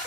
It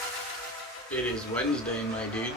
is Wednesday, my dudes.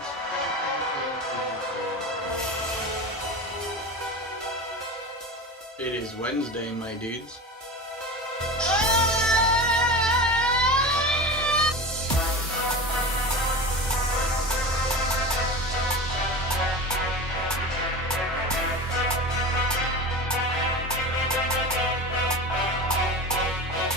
It is Wednesday, my dudes.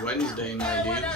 Wednesday, my dudes.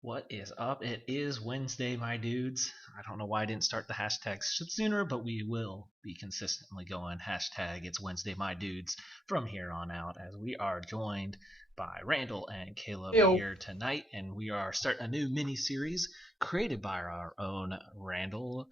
What is up? It is Wednesday, my dudes. I don't know why I didn't start the hashtag sooner, but we will be consistently going hashtag it's Wednesday, my dudes from here on out as we are joined by Randall and Caleb Yo. here tonight, and we are starting a new mini series created by our own Randall,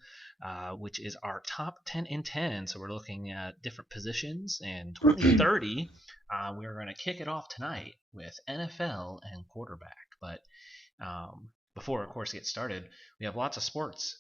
which is our top 10 in 10. So we're looking at different positions in 2030. We are going to kick it off tonight with NFL and quarterback, but before, of course, get started, we have lots of sports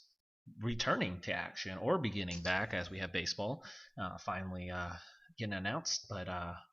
returning to action or beginning back as we have baseball finally getting announced. But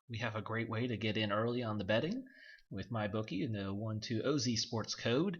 we have a great way to get in early on the betting with my bookie and the 12OZ Sports Code.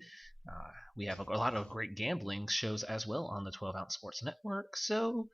We have a lot of great gambling shows as well on the 12 Ounce Sports Network. So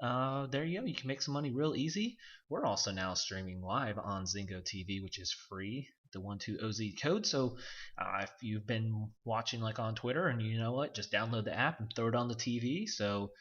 there you go. You can make some money real easy. We're also now streaming live on Zingo TV, which is free. The 12OZ code. So if you've been watching like on Twitter and you know what, just download the app and throw it on the TV so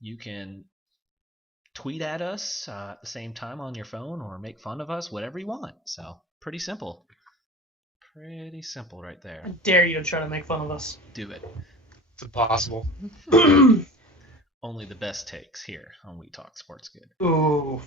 you can tweet at us at the same time on your phone or make fun of us, whatever you want. So pretty simple. Pretty simple right there. I dare you to try to make fun of us. Do it. It's impossible. Only the best takes here on We Talk Sports Good. Ooh.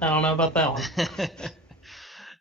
I don't know about that one.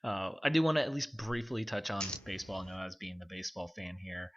I do want to at least briefly touch on baseball, now as being the baseball fan here.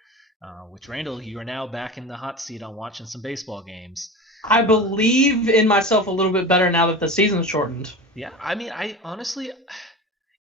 Which, Randall, you are now back in the hot seat on watching some baseball games. I believe in myself a little bit better now that the season's shortened. Yeah, I mean, I honestly,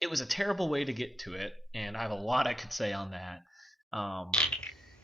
it was a terrible way to get to it, and I have a lot I could say on that.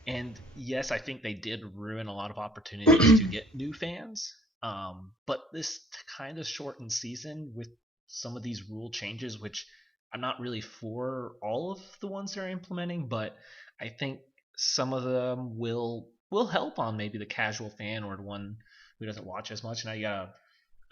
And yes, I think they did ruin a lot of opportunities to get new fans. But this kind of shortened season with some of these rule changes, which I'm not really for all of the ones they're implementing, but I think some of them will help on maybe the casual fan or the one who doesn't watch as much. Now you got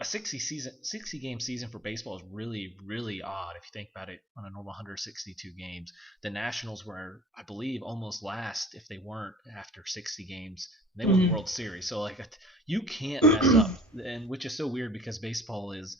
a 60 game season for baseball is really odd if you think about it. On a normal 162 games, the Nationals were, I believe, almost last if they weren't after 60 games. They won the World Series, so like you can't mess up, and which is so weird because baseball is,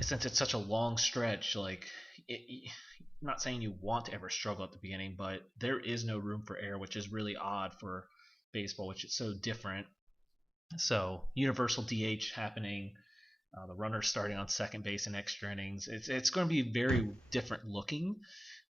since it's such a long stretch, like I'm not saying you want to ever struggle at the beginning, but there is no room for error, which is really odd for baseball, which is so different. So universal DH happening, the runner starting on second base in extra innings. It's going to be very different looking,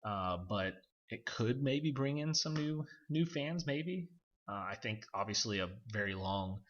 but it could maybe bring in some new fans. Maybe I think obviously a very long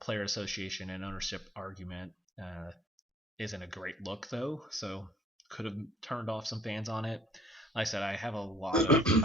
player association and ownership argument isn't a great look though. So could have turned off some fans on it. Like I said, I have a lot of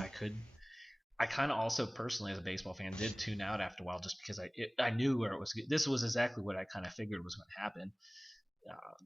I kind of also personally, as a baseball fan, did tune out after a while just because I knew where it was. This was exactly what I kind of figured was going to happen.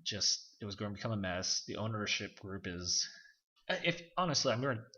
Just it was going to become a mess. The ownership group is, if honestly,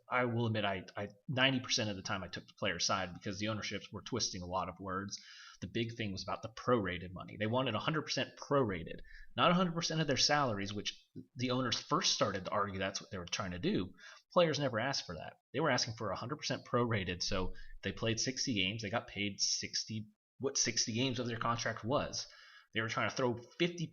I will admit, I 90% of the time I took the player's side because the ownerships were twisting a lot of words. The big thing was about the prorated money. They wanted 100% prorated, not 100% of their salaries, which the owners first started to argue that's what they were trying to do. Players never asked for that. They were asking for 100% prorated. So they played 60 games. They got paid 60, what 60 games of their contract was. They were trying to throw 50%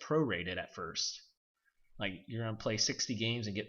prorated at first. Like you're going to play 60 games and get,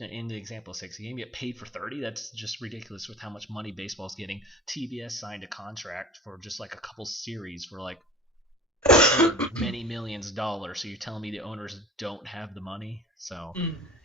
in the example of 60 games, get paid for 30. That's just ridiculous with how much money baseball's getting. TBS signed a contract for just like a couple series for like many millions of dollars. So you're telling me the owners don't have the money? So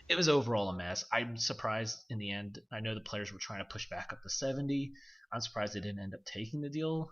it was overall a mess. I'm surprised in the end. I know the players were trying to push back up to 70. I'm surprised they didn't end up taking the deal.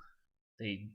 They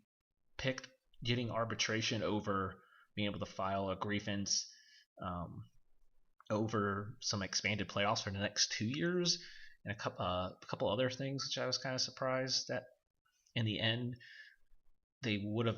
picked getting arbitration over being able to file a grievance. over some expanded playoffs for the next 2 years and a couple other things, which I was kind of surprised that in the end they would have.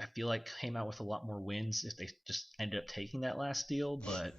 I feel like came out with a lot more wins if they just ended up taking that last deal, but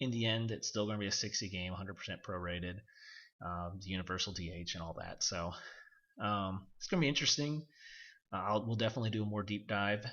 in the end, it's still going to be a 60 game, 100% prorated, the universal DH and all that. So it's going to be interesting. We'll definitely do a more deep dive.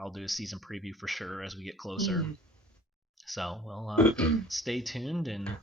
I'll do a season preview for sure as we get closer. So we'll stay tuned, and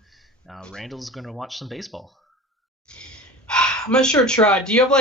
Randall's going to watch some baseball. I'm not sure. Try. Do you have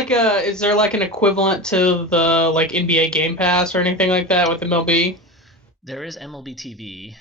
is there like an equivalent to the like NBA Game Pass or anything like that with MLB? There is MLB TV.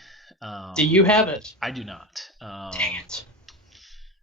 Do you have it? I do not. Dang it.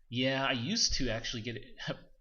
Yeah, I used to actually get it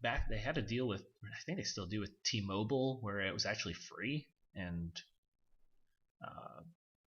back. They had a deal with, I think they still do, with T-Mobile, where it was actually free, and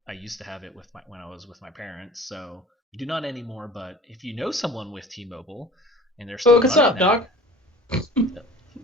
I used to have it when I was with my parents. So I do not anymore. But if you know someone with T-Mobile and they're still look us up, dog.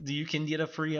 You can get a free.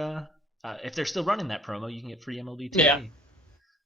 If they're still running that promo, you can get free MLB TV. Yeah.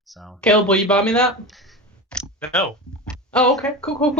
So. Caleb, will you buy me that? No. Oh, okay. Cool.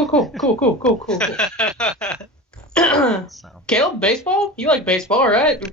So. Caleb, baseball? You like baseball, right?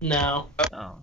No. Oh.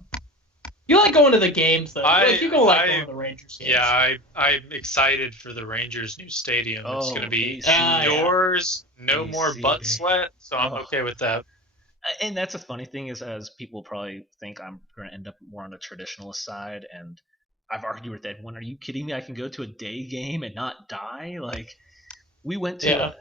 You like going to the games, though. You go going to the Rangers games. Yeah, I'm excited for the Rangers' new stadium. It's going to be AC. indoors, no AC, more butt sweat, so I'm okay with that. And that's a funny thing is, as people probably think I'm going to end up more on the traditionalist side, and I've argued with Edwin, are you kidding me? I can go to a day game and not die? Like, we went to,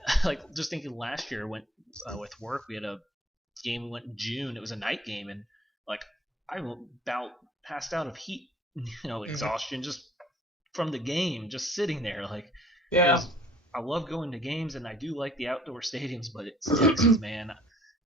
just thinking last year, went with work, we had a game, we went in June, it was a night game, and, like, I about passed out of heat, exhaustion just from the game, just sitting there. Like, yeah. I love going to games, and I do like the outdoor stadiums, but it's Texas, man.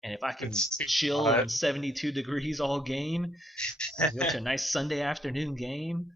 And if I can chill in 72 degrees all game, go to a nice Sunday afternoon game.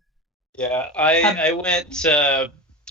Yeah, I went.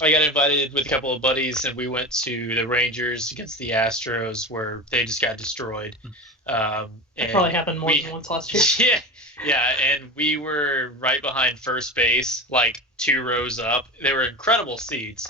I got invited with a couple of buddies, and we went to the Rangers against the Astros, where they just got destroyed. That probably happened more than once last year. Yeah, and we were right behind first base, like 2 rows up. They were incredible seats.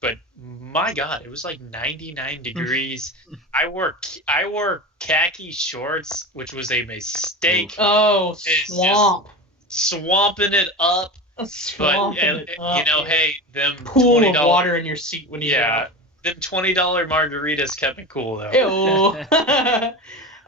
But my God, it was like 99 degrees. I wore khaki shorts, which was a mistake. Oh, swamp. Swamping it up. Hey, them pool of water in your seat when you them $20 margaritas kept me cool though. Ew.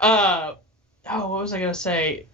What was I gonna say?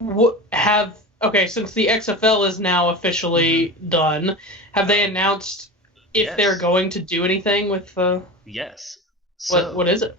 Since the XFL is now officially done, have they announced if they're going to do anything with Yes. So, what is it?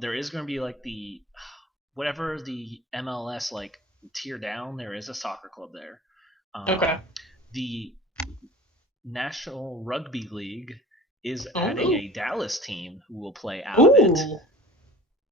There is going to be like the whatever the MLS like tier down. There is a soccer club there. Okay. The National Rugby League is adding a Dallas team who will play out of it.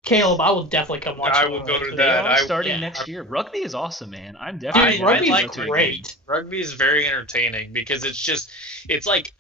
Caleb, I will definitely come watch. I will go to that. Starting next year. Rugby is awesome, man. I'm definitely. Dude, rugby is great. Rugby is very entertaining because it's like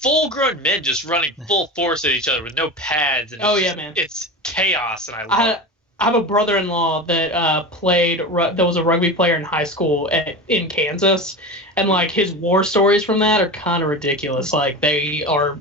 full-grown men just running full force at each other with no pads. And man. It's chaos, and I love it. I have a brother-in-law that that was a rugby player in high school in Kansas, and like his war stories from that are kind of ridiculous. Like they are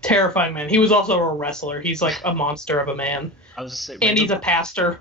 terrifying, man. He was also a wrestler. He's like a monster of a man. I was just saying, and he's a pastor.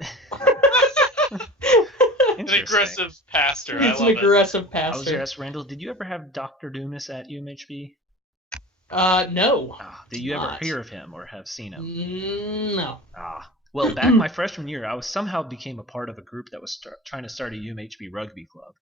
An aggressive pastor. He's an aggressive pastor. I was going to ask Randall, did you ever have Dr. Dumas at UMHB? No. Did you ever hear of him or have seen him? No. Well, back my freshman year, I somehow became a part of a group that was trying to start a UMHB rugby club.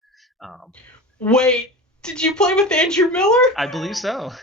Wait, did you play with Andrew Miller? I believe so.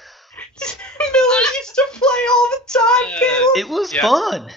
Miller used to play all the time, Caleb. It was fun.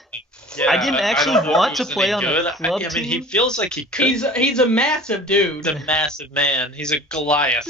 Yeah, I didn't actually want to play on a club team. I mean, he feels like he could. He's a massive dude. He's a massive man. He's a Goliath.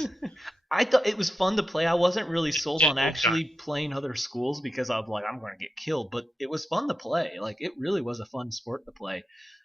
I thought it was fun to play. I wasn't really sold on actually playing other schools because I'm like, I'm going to get killed. But it was fun to play. Like, it really was a fun sport to play.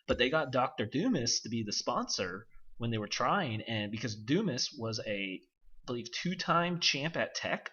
But they got Dr. Dumas to be the sponsor when they were trying. And because Dumas was I believe, 2-time champ at Tech.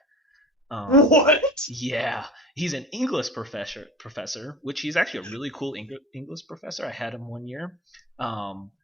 What? Yeah. He's an English professor, which he's actually a really cool English professor. I had him one year.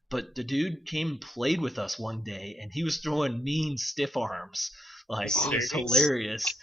But the dude came and played with us one day, and he was throwing mean stiff arms. Like, it was Serious? hilarious.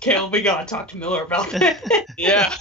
Caleb, we gotta talk to Miller about that. Yeah.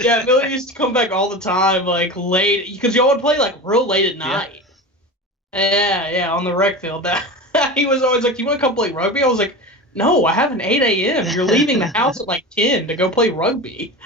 Yeah, Miller used to come back all the time, like late, because y'all would play like real late at night. Yeah, on the rec field. He was always like, "You want to come play rugby?" I was like, "No, I have an 8 a.m. You're leaving the house at like 10 to go play rugby."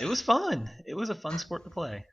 It was fun. It was a fun sport to play.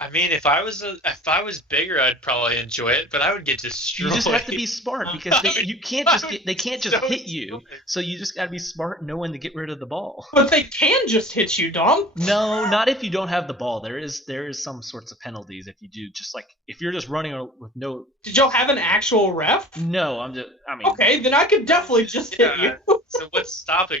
I mean, if I was bigger, I'd probably enjoy it, but I would get destroyed. You just have to be smart because they can't just So hit you. destroyed. So you just got to be smart and know when to get rid of the ball. But they can just hit you, Dom. No, not if you don't have the ball. There is some sorts of penalties if you do. Just like if you're just running with no. Did y'all have an actual ref? No, I mean. Okay, then I could definitely just hit Yeah. you. So what's stopping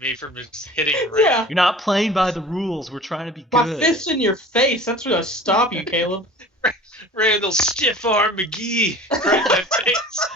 me from just hitting Yeah. You're not playing by the rules. We're trying to be My good. fist in your face. That's what'll stop you, Caleb. Randall Stiff Arm McGee right in my face?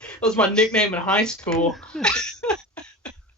That was my nickname in high school.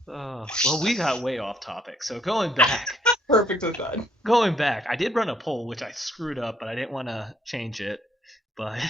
Well, we got way off topic. So going back, Perfect aside. I did run a poll which I screwed up, but I didn't want to change it. But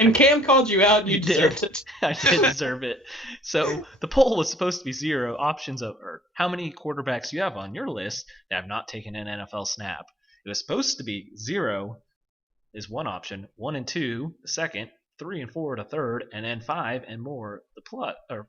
And Cam called you out, and you You did. deserved it. I did deserve it. So the poll was supposed to be 0 options of how many quarterbacks you have on your list that have not taken an NFL snap. It was supposed to be 0 is one option, 1 and 2 the second, 3 and 4 the third, and then 5 and more the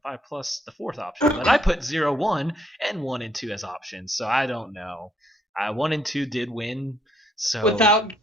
5 plus the fourth option. But I put 0, 1 and 1 and 2 as options, so I don't know. 1 and 2 did win. So Without.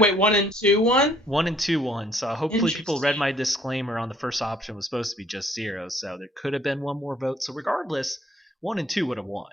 Wait, 1 and 2 won? 1 and 2 won. So hopefully people read Interesting. my disclaimer on the first option was supposed to be just 0. So there could have been one more vote. So regardless, 1 and 2 would have won.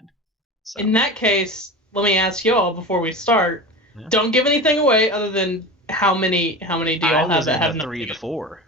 So In that case, let me ask y'all before we start. Yeah. Don't give anything away other than how many do I y'all have was that in have the 3 nothing? to 4.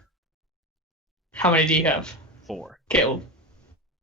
How many do you have, 4. Caleb?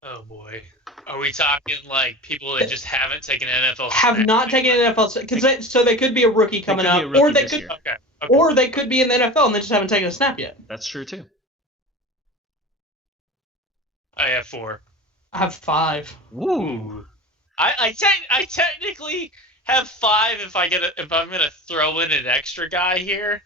Oh boy. Are we talking like people that just haven't taken NFL? Have snap? not taken an NFL because so they could be a rookie coming could be up, a rookie or they this could, year. Okay. or they could be in the NFL and they just haven't taken a snap yet. That's true too. I have 4. I have 5. Woo! I technically have 5 if I'm gonna throw in an extra guy here,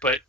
but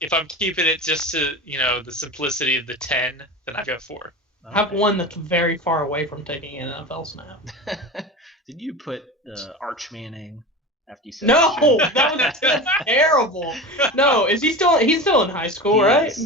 if I'm keeping it just to the simplicity of the 10, then I've got 4. I have one that's very far away from taking an NFL snap. Did you put Arch Manning after you said No, that's terrible. No, is he still? He's still in high school, right?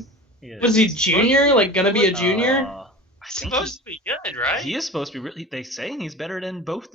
Was he junior? Like gonna be a junior? It's supposed to be good, right? He is supposed to be really. They saying he's better than both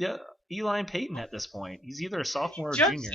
Eli and Peyton at this point. He's either a sophomore or junior.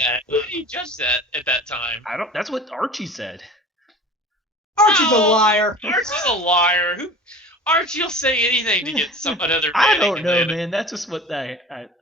He judged that at that time. I don't. That's what Archie said. Archie's a No. liar. Archie's a liar. Archie will say anything to get another. I man don't in know, the- man. That's just what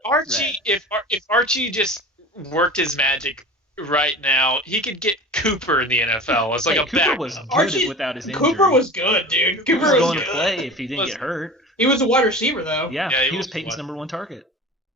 Archie, if Archie just worked his magic right now, he could get Cooper in the NFL as like Hey, a Cooper backup. was good Archie- without his injury. Cooper was good, dude. He Cooper was was going good. to play if he didn't Was- get hurt. He was a wide receiver though. Yeah, Yeah, he he was was Peyton's one. #1 target.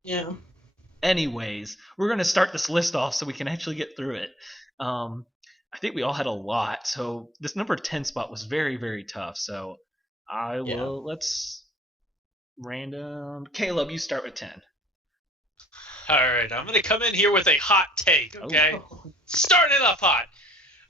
Yeah. Anyways, we're going to start this list off so we can actually get through it. I think we all had a lot, so this number 10 spot was very, very tough. So let's random. Caleb, you start with 10. All right, I'm gonna come in here with a hot take. Okay, Oh. starting it off hot.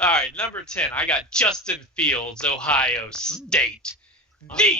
All right, number 10, I got Justin Fields, Ohio State, the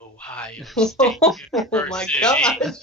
Ohio State Oh University. my gosh.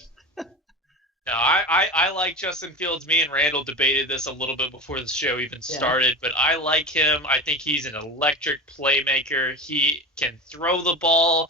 No, I like Justin Fields. Me and Randall debated this a little bit before the show even started, but I like him. I think he's an electric playmaker. He can throw the ball.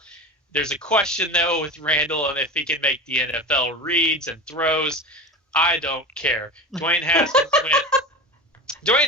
There's a question, though, with Randall on if he can make the NFL reads and throws. I don't care. Dwayne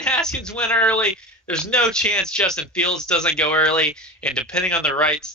Haskins went early. There's no chance Justin Fields doesn't go early. And depending on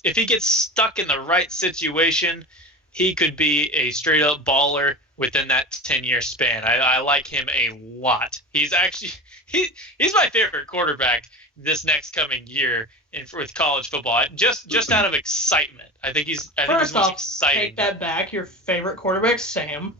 if he gets stuck in the right situation, he could be a straight-up baller within that 10-year span. I like him a lot. He's actually he's my favorite quarterback this next coming year with college football. Just out of excitement. I think he's First most off, exciting. take that back. Your favorite quarterback, Sam.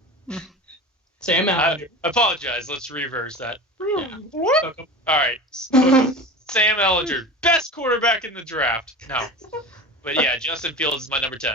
Sam Allen. I apologize. Let's reverse that. What? All right. Sam Ellinger, best quarterback in the draft. No. But yeah, Justin Fields is my number 10.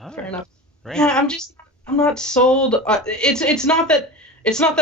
All Fair right. enough. Random. Yeah, I'm not sold. It's not that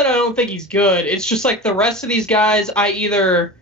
I don't think he's good. It's just like the rest of these guys, I either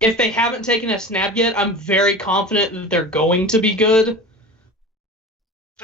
if they haven't taken a snap yet, I'm very confident that they're going to be good.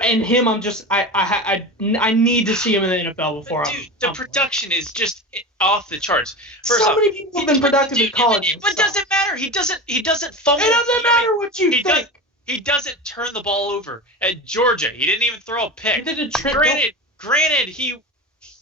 And him, I need to see him in the NFL before the production is just off the charts. First so off, many people have been productive in college. But it doesn't matter. He doesn't fumble. It doesn't matter what you think. He doesn't turn the ball over. At Georgia, he didn't even throw a pick. He did a trick. Granted, he.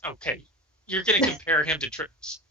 Okay, you're gonna compare him to tricks.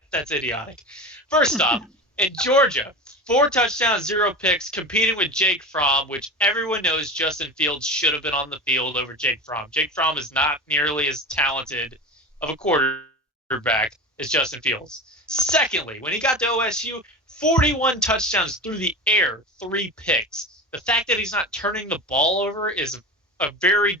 That's idiotic. First off, in Georgia, 4 touchdowns, 0 picks, competing with Jake Fromm, which everyone knows Justin Fields should have been on the field over Jake Fromm. Jake Fromm is not nearly as talented of a quarterback as Justin Fields. Secondly, when he got to OSU, 41 touchdowns through the air, 3 picks. The fact that he's not turning the ball over is a very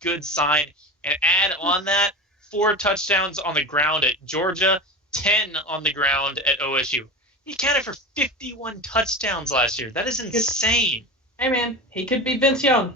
good sign. And add on that, 4 touchdowns on the ground at Georgia, 10 on the ground at OSU. He counted for 51 touchdowns last year. That is insane. Hey, man, he could be Vince Young.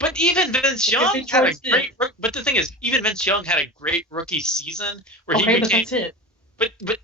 But even Vince Young had a great. But the thing is, even Vince Young had a great rookie season where he became. But that's it.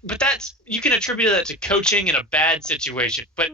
But that's, you can attribute that to coaching in a bad situation. But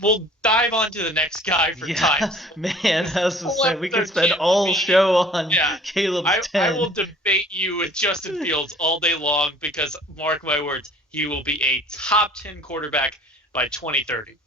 we'll dive on to the next guy for time. Man, I was just saying, we could spend all show on Caleb's 10. I will debate you with Justin Fields all day long because, mark my words, he will be a top 10 quarterback by 2030.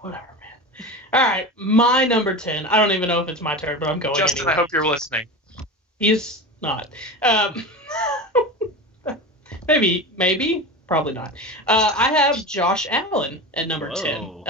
Whatever, man. All right, my number 10. I don't even know if it's my turn, but I'm going Justin, anyway. I hope you're listening. He's not. Maybe. Probably not. I have Josh Allen at number 10.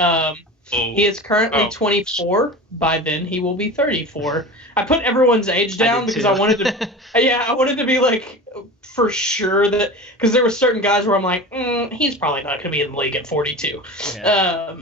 He is currently 24. By then, he will be 34. I put everyone's age down because I wanted to. I wanted to be like for sure that, because there were certain guys where I'm like, he's probably not going to be in the league at 42. Yeah.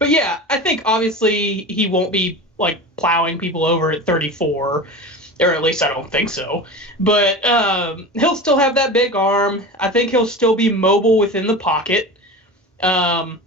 But yeah, I think obviously he won't be like plowing people over at 34. Or at least I don't think so. But he'll still have that big arm. I think he'll still be mobile within the pocket. And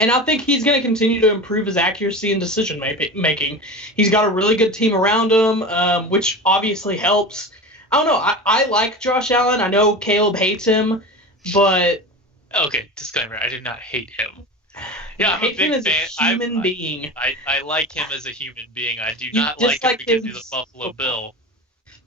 I think he's going to continue to improve his accuracy and decision making. He's got a really good team around him, which obviously helps. I don't know. I like Josh Allen. I know Caleb hates him, but... Okay, disclaimer. I did not hate him. Yeah, I'm a big fan. As a human being. I like him as a human being. I do not like him because he's a Buffalo Bill.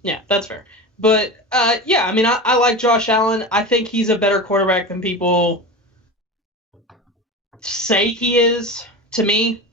Yeah, that's fair. But, yeah, I mean, I like Josh Allen. I think he's a better quarterback than people say he is, to me.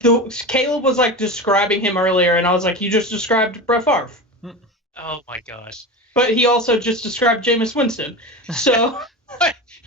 Caleb was, like, describing him earlier, and I was like, you just described Brett Favre. Oh, my gosh. But he also just described Jameis Winston. So...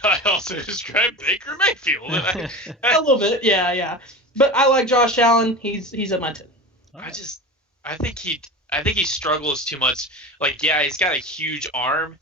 I also described Baker Mayfield. A little bit, yeah. But I like Josh Allen. He's at my 10. I think he struggles too much. Like, yeah, he's got a huge arm,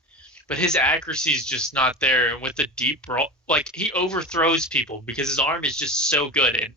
but his accuracy is just not there. And with the deep roll, like, he overthrows people because his arm is just so good. And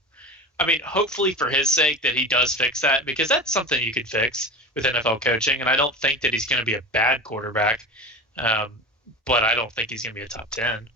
I mean, hopefully for his sake that he does fix that, because that's something you could fix with NFL coaching. And I don't think that he's going to be a bad quarterback. But I don't think he's going to be a top 10.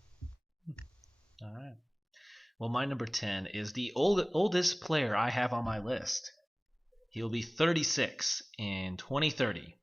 All right. Well, my number 10 is the oldest player I have on my list. He'll be 36 in 2030.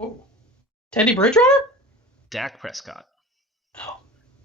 Oh. Teddy Bridgewater? Dak Prescott. Oh.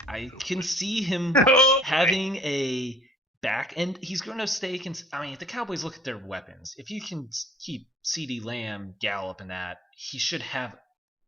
I can see him having a back, and he's going to stay. I mean, if the Cowboys look at their weapons, if you can keep CeeDee Lamb, Gallup, and that, he should have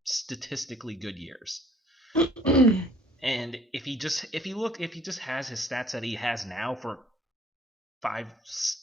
statistically good years. And if he just has his stats that he has now for 5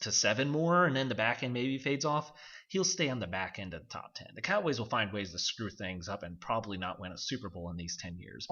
to 7 more, and then the back end maybe fades off, he'll stay on the back end of the top 10. The Cowboys will find ways to screw things up and probably not win a Super Bowl in these 10 years.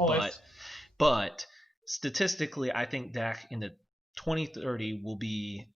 But statistically, I think Dak in the 2030 will be,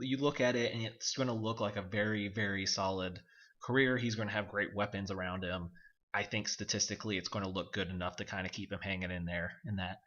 you look at it and it's going to look like a very, very solid career. He's going to have great weapons around him. I think statistically it's going to look good enough to kind of keep him hanging in there in that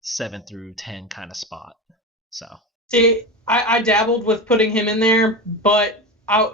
7 through 10 kind of spot. So, see, I dabbled with putting him in there, but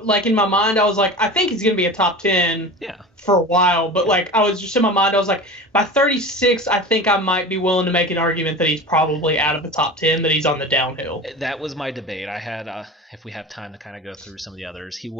like in my mind, I was like, I think he's gonna be a top 10 Yeah. for a while, but like I was just in my mind, I was like, by 36, I think I might be willing to make an argument that he's probably out of the top 10, that he's on the downhill. That was my debate. I had, if we have time to kind of go through some of the others, that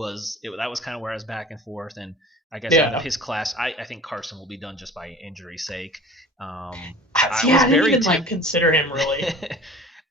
was kind of where I was back and forth, and I guess out of his class, I think Carson will be done just by injury's sake. I didn't even like consider him really.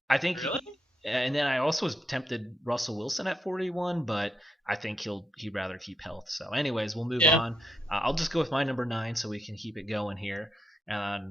I think. Really? And then I also was tempted Russell Wilson at 41, but I think he'd rather keep health. So, anyways, we'll move on. I'll just go with my number 9 so we can keep it going here,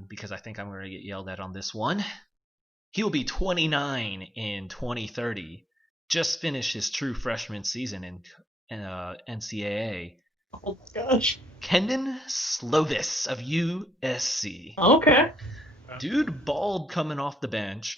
because I think I'm going to get yelled at on this one. He'll be 29 in 2030. Just finished his true freshman season in NCAA. Oh my gosh. Kendon Slovis of USC. Okay. Dude balled coming off the bench.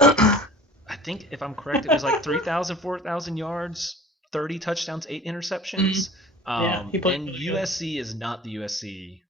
I think, if I'm correct, it was like 3,000, 4,000 yards, 30 touchdowns, 8 interceptions. And USC is not the USC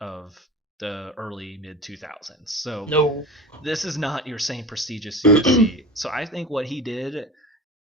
of the early mid-2000s. So this is not your same prestigious USC. So I think what he did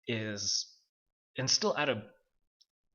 is, and still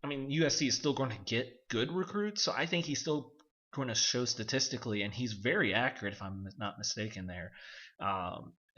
USC is still going to get good recruits. So I think he's still going to show statistically, and he's very accurate if I'm not mistaken there.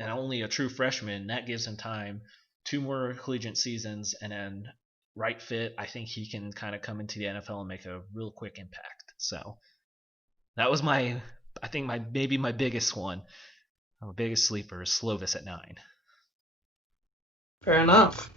And only a true freshman, that gives him time, 2 more collegiate seasons, and then right fit, I think he can kind of come into the NFL and make a real quick impact. So that was maybe my biggest one. My biggest sleeper is Slovis at 9. Fair enough.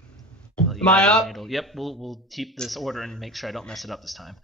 Well, Am I up? Yep, we'll keep this order and make sure I don't mess it up this time.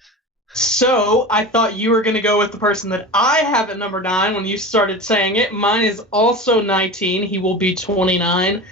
So I thought you were going to go with the person that I have at number 9 when you started saying it. Mine is also 19. He will be 29.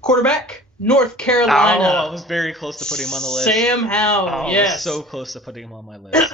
Quarterback, North Carolina. Oh, I was very close to putting him on the list. Sam Howell, yes. I was so close to putting him on my list.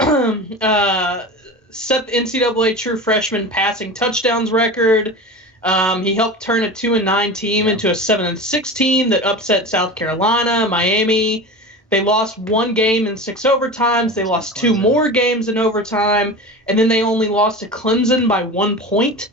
Set the NCAA true freshman passing touchdowns record. He helped turn a 2-9 team into a 7-6 team that upset South Carolina, Miami. They lost 1 game in 6 overtimes. They lost 2 more games in overtime, and then they only lost to Clemson by 1 point.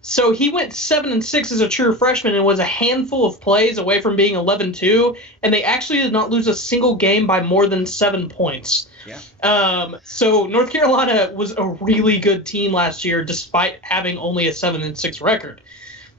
So he went 7-6 as a true freshman and was a handful of plays away from being 11-2, and they actually did not lose a single game by more than 7 points. Yeah. So North Carolina was a really good team last year, despite having only a 7-6 record.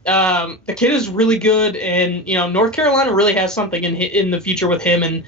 The kid is really good, and North Carolina really has something in the future with him and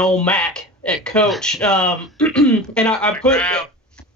old Mac at coach. And I put,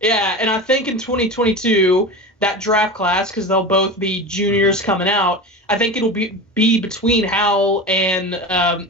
and I think in 2022 that draft class, because they'll both be juniors coming out, I think it'll be between Howell and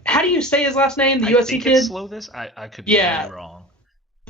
how do you say his last name? The USC kid. Slovis. I could be very wrong.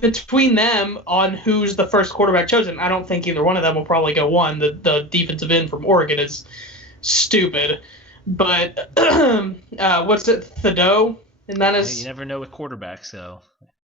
Between them on who's the first quarterback chosen. I don't think either one of them will probably go 1. The defensive end from Oregon is stupid, but what's it, Thibodeau? And that is, you never know with quarterbacks, though.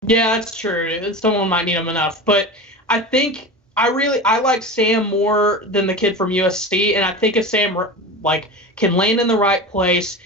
Yeah, that's true. Someone might need him enough, but I think I like Sam more than the kid from USC, and I think if Sam can land in the right place,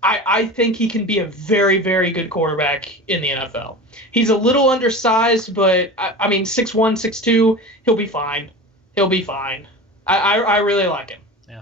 I think he can be a very, very good quarterback in the NFL. He's a little undersized, but I mean 6'1", 6'2", he'll be fine. He'll be fine. I really like him. Yeah,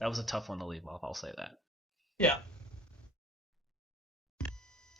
that was a tough one to leave off. I'll say that. Yeah.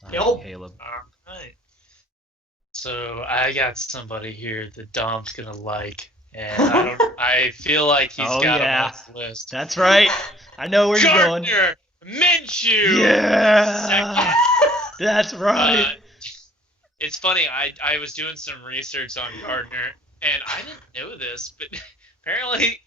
Caleb. All right. So I got somebody here that Dom's gonna like, and I feel like he's got him on his list. That's right. I know where you're going. Gardner Minshew. Yeah. That's right. It's funny. I was doing some research on Gardner, and I didn't know this, but apparently,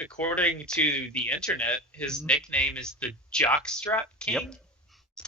according to the internet, his nickname is the Jockstrap King. Yep.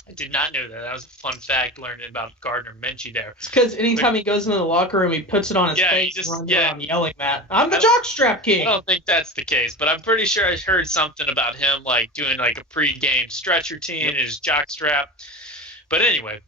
I did not know that. That was a fun fact learning about Gardner Minshew there. It's because anytime he goes into the locker room, he puts it on his face and runs around yelling that. I'm the Jockstrap King. I don't think that's the case, but I'm pretty sure I heard something about him doing a pre-game stretch routine in his jockstrap. But anyway,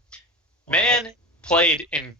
man played in.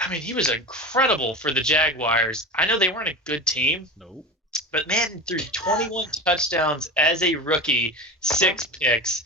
I mean, he was incredible for the Jaguars. I know they weren't a good team. No. But man threw 21 touchdowns as a rookie, 6 picks.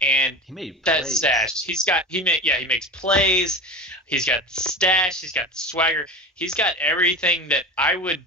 And he made that plays. stash. He makes plays. He's got the stash. He's got the swagger. He's got everything that I would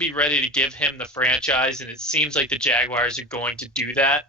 be ready to give him the franchise. And it seems like the Jaguars are going to do that,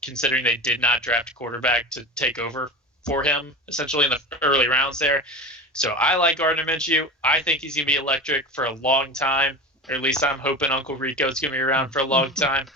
considering they did not draft a quarterback to take over for him, essentially in the early rounds there. So I like Gardner Minshew. I think he's going to be electric for a long time, or at least I'm hoping Uncle Rico's going to be around for a long time.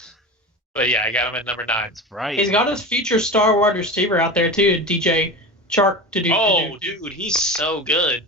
But yeah, I got him at number 9. That's right. He's got his future star wide receiver out there too, DJ Chark. Dude, he's so good.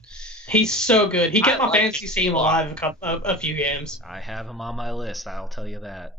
He's so good. He kept my like fantasy team alive a few games. I have him on my list. I'll tell you that.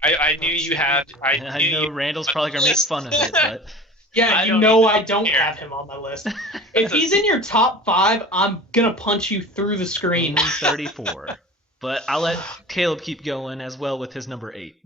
I knew you had. I know Randall's probably gonna make fun of it, but Yeah, I you don't know even I don't care. have him on my list. If he's in your top 5, I'm gonna punch you through the screen. only 34. But I'll let Caleb keep going as well with his number 8.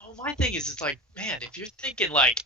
Well, my thing is, it's like, man, if you're thinking like,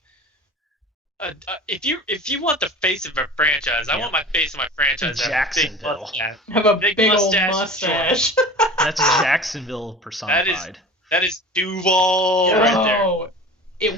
if you want the face of a franchise, I Yeah. want my face of my franchise. to have a big Jacksonville. mustache. Have a Big big old mustache, mustache. That's Jacksonville personified. That is Duval right there. Oh,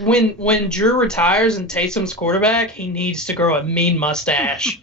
when Drew retires and Taysom's quarterback, he needs to grow a mean mustache.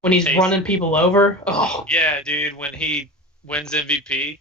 When he's Taysom. running people over. Oh, Yeah, dude, when he wins MVP.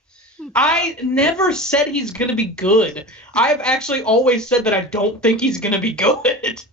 I never said he's gonna be good. I've actually always said that I don't think he's gonna be good.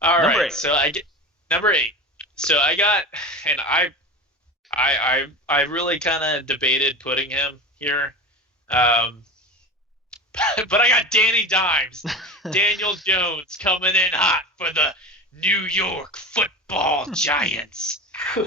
All Number right, 8. so I get number 8. So I got, and I really kind of debated putting him here, but I got Danny Dimes, Daniel Jones coming in hot for the New York Football Giants.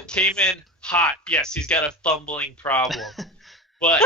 Came in hot. Yes, he's got a fumbling problem, but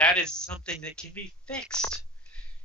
that is something that can be fixed.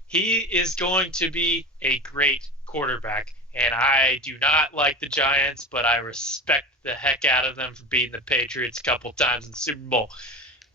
He is going to be a great quarterback. And I do not like the Giants, but I respect the heck out of them for beating the Patriots a couple times in the Super Bowl.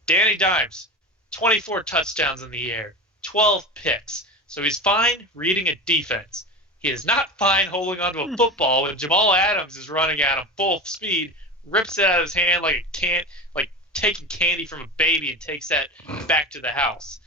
Danny Dimes, 24 touchdowns in the air, 12 picks. So he's fine reading a defense. He is not fine holding onto a football when Jamal Adams is running at him full speed, rips it out of his hand like taking candy from a baby and takes that back to the house.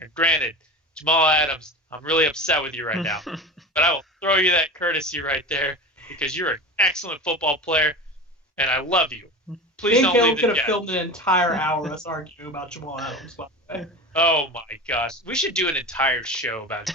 And granted, Jamal Adams, I'm really upset with you right now. But I will throw you that courtesy right there because you're an excellent football player, and I love you. Please Me and don't Caleb leave could the have gap. filmed an entire hour us arguing about Jamal Adams. By the way. Oh my gosh, we should do an entire show about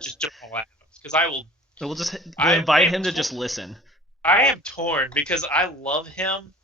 just Jamal Adams because I will. So we'll just I invite am him to torn. just listen. I am torn because I love him.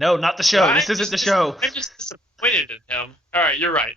No, not the show. but This I'm isn't the just- show. I'm just disappointed in him. All right, you're right.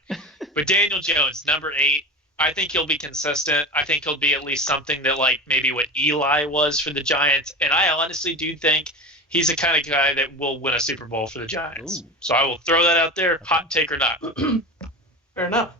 But Daniel Jones, number 8. I think he'll be consistent. I think he'll be at least something that like maybe what Eli was for the Giants. And I honestly do think he's the kind of guy that will win a Super Bowl for the Giants. Ooh. So I will throw that out there, hot take or not. Fair enough.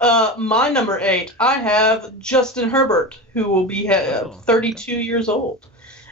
My number 8, I have Justin Herbert, who will be 32 years old.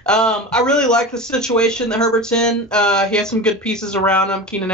I really like the situation that Herbert's in. He has some good pieces around him: Keenan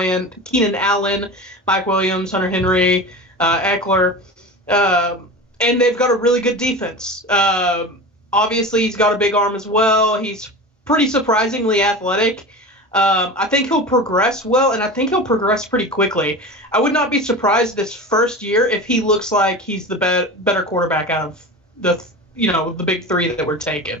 Allen, Mike Williams, Hunter Henry, Eckler, and they've got a really good defense. Obviously, he's got a big arm as well. He's pretty surprisingly athletic. I think he'll progress well, and I think he'll progress pretty quickly. I would not be surprised this first year if he looks like he's the better quarterback out of the big 3 that we're taking.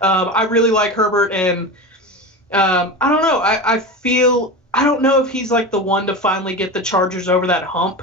I really like Herbert, and I don't know. I don't know if he's like the one to finally get the Chargers over that hump,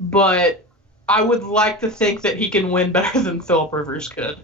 but I would like to think that he can win better than Phillip Rivers could.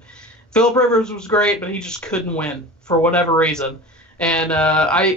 Phillip Rivers was great, but he just couldn't win for whatever reason. And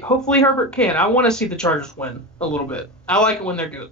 hopefully Herbert can. I want to see the Chargers win a little bit. I like it when they're good.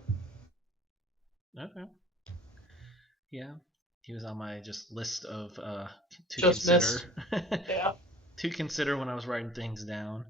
Okay. Yeah. He was on my list of to Just consider. Yeah. To consider when I was writing things down.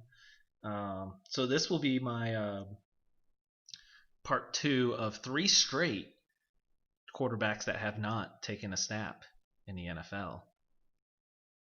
So this will be my part 2 of 3 straight quarterbacks that have not taken a snap in the NFL.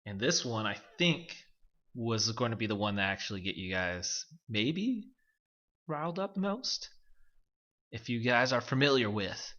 And this one, I think, was going to be the one that actually get you guys maybe riled up the most. If you guys are familiar with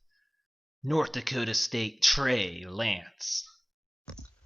North Dakota State Trey Lance.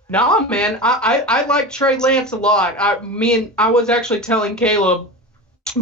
Nah, man, I like Trey Lance a lot. I was actually telling Caleb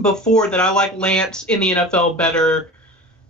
before that I like Lance in the NFL better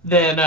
than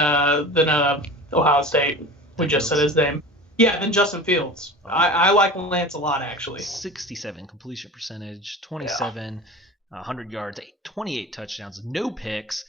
Ohio State. We just said his name. Yeah, than Justin Fields. I like Lance a lot, actually. 67 completion percentage, 27, 100 yards, 28 touchdowns, no picks,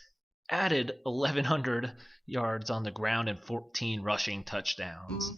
added 1,100 yards on the ground and 14 rushing touchdowns.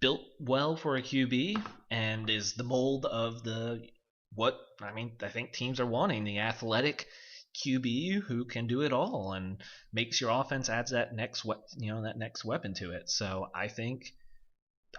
built well for a QB and is the mold of I think teams are wanting, the athletic QB who can do it all and makes your offense, adds that next weapon to it. So I think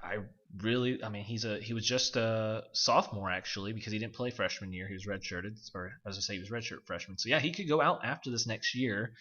he was just a sophomore actually, because he didn't play freshman year. He was redshirted, or as I say, he was redshirt freshman. So yeah, he could go out after this next year.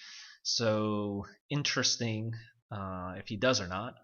So interesting if he does or not.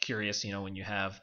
Curious, when you have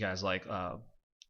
guys like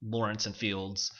Lawrence and Fields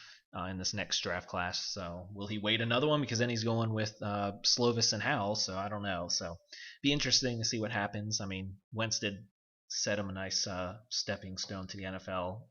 in this next draft class. So will he wait another one, because then he's going with Slovis and Howell? So I don't know. So be interesting to see what happens. I mean, Wentz did set him a nice stepping stone to the NFL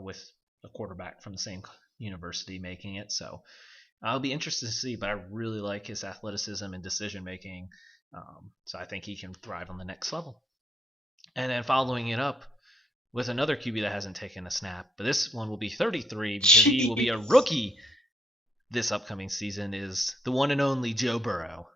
with a quarterback from the same university making it. So I'll be interested to see, but I really like his athleticism and decision making. So I think he can thrive on the next level. And then following it up with another QB that hasn't taken a snap, but this one will be 33 because he will be a rookie this upcoming season, is the one and only Joe Burrow.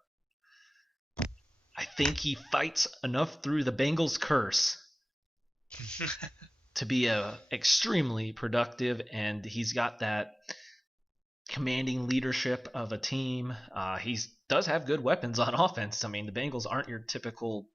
I think he fights enough through the Bengals curse to be extremely productive, and he's got that commanding leadership of a team. He does have good weapons on offense. I mean, the Bengals aren't your typical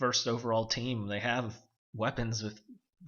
first overall team. They have weapons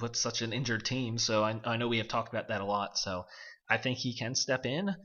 with such an injured team. So I know we have talked about that a lot. So I think he can step in,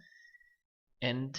and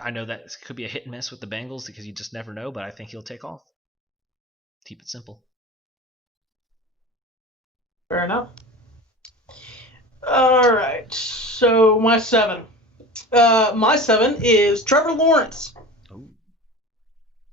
I know that could be a hit and miss with the Bengals because you just never know, but I think he'll take off. Keep it simple. Fair enough. All right. So my 7. My 7 is Trevor Lawrence. Oh.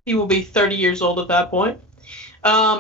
He will be 30 years old at that point.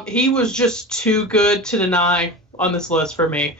He was just too good to deny on this list for me.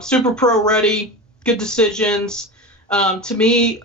Super pro ready, good decisions. To me,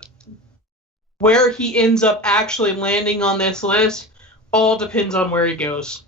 where he ends up actually landing on this list all depends on where he goes.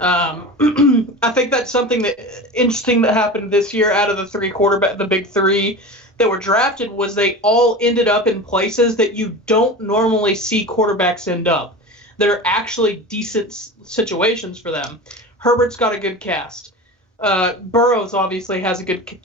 I think that's something that interesting that happened this year. Out of the big three that were drafted, was they all ended up in places that you don't normally see quarterbacks end up. That are actually decent situations for them. Herbert's got a good cast. Burrows obviously has a good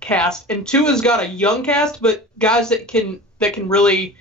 cast, and Tua's got a young cast, but guys that can really,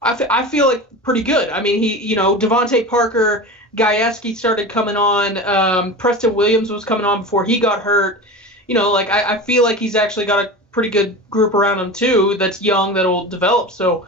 I feel like pretty good. I mean, Devontae Parker, Gajewski started coming on. Preston Williams was coming on before he got hurt. I feel like he's actually got a pretty good group around him too. That's young, that'll develop. So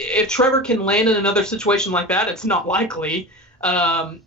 if Trevor can land in another situation like that, it's not likely. But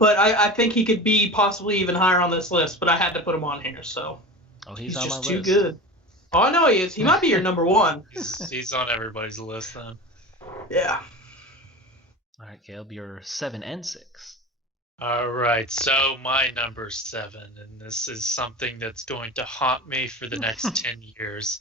I think he could be possibly even higher on this list, but I had to put him on here. So he's on just my list. Too good. Oh, I know he is. He might be your number one. He's on everybody's list then. Yeah. All right, Caleb, you're 7 and 6. All right, so my number 7, and this is something that's going to haunt me for the next 10 years.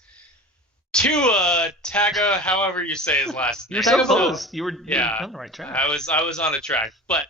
Tua Taga, however you say his last name. You're so close. You were on the right track. I was on a track, but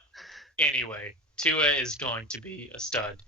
anyway, Tua is going to be a stud.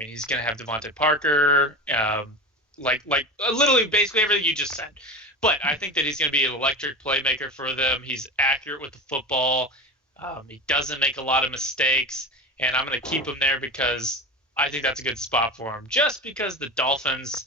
He's going to have Devontae Parker, literally basically everything you just said. But I think that he's going to be an electric playmaker for them. He's accurate with the football. He doesn't make a lot of mistakes, and I'm going to keep him there because I think that's a good spot for him. Just because the Dolphins,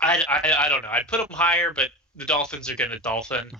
I don't know. I'd put them higher, but the Dolphins are going to dolphin.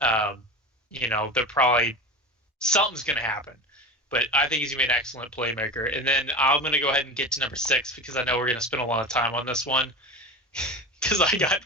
They're probably something's going to happen. But I think he's going to be an excellent playmaker. And then I'm going to go ahead and get to number 6 because I know we're going to spend a lot of time on this one because I got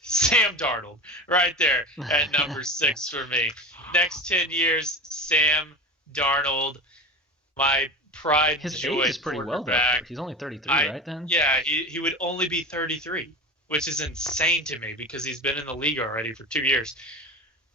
Sam Darnold right there at number 6 for me. Next 10 years, Sam Darnold, my pride. His age is pretty well, though. He's only 33, right then? Yeah, he would only be 33, which is insane to me because he's been in the league already for 2 years.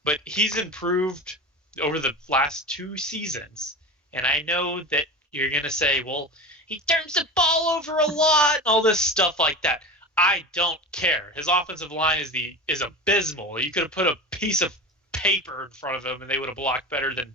But he's improved over the last 2 seasons. And I know that you're going to say, well, he turns the ball over a lot and all this stuff like that. I don't care. His offensive line is abysmal. You could have put a piece of paper in front of him and they would have blocked better than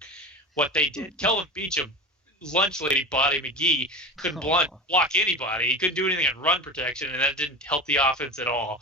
what they did. Kelvin Beachum, lunch lady Body McGee, couldn't block anybody. He couldn't do anything on run protection, and that didn't help the offense at all.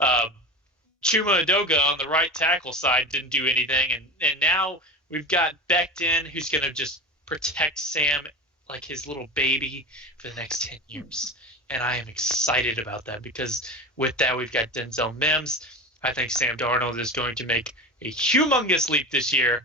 Chuma Edoga on the right tackle side didn't do anything, and now we've got Becton, who's going to just protect Sam like his little baby for the next 10 years. And I am excited about that because with that, we've got Denzel Mims. I think Sam Darnold is going to make a humongous leap this year.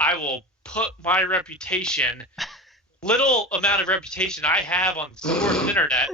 I will put my reputation, little amount of reputation I have on the sports internet,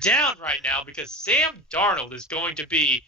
down right now because Sam Darnold is going to be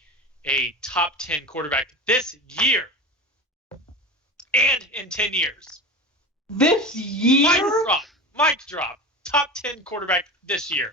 a top 10 quarterback this year and in 10 years. This year? Mic drop. Top 10 quarterback this year.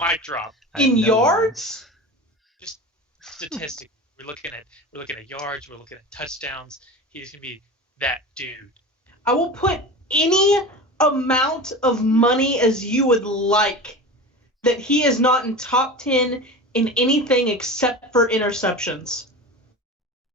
Mic drop. In yards? Just statistically. We're looking at yards, we're looking at touchdowns. He's gonna be that dude. I will put any amount of money as you would like that he is not in top 10 in anything except for interceptions.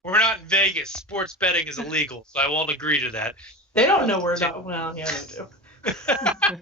We're not in Vegas. Sports betting is illegal, so I won't agree to that. They don't know where that. Well, yeah, they do.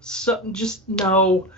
So just no.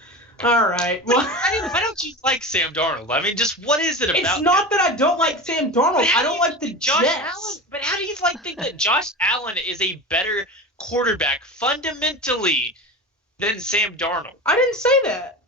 All right. Well, why don't you like Sam Darnold? I mean, just what is it about? It's not that I don't like Sam Darnold. I don't like the Josh Jets. Allen. But how do you think that Josh Allen is a better quarterback fundamentally than Sam Darnold? I didn't say that.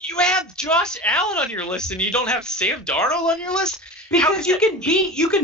You have Josh Allen on your list and you don't have Sam Darnold on your list? Because you can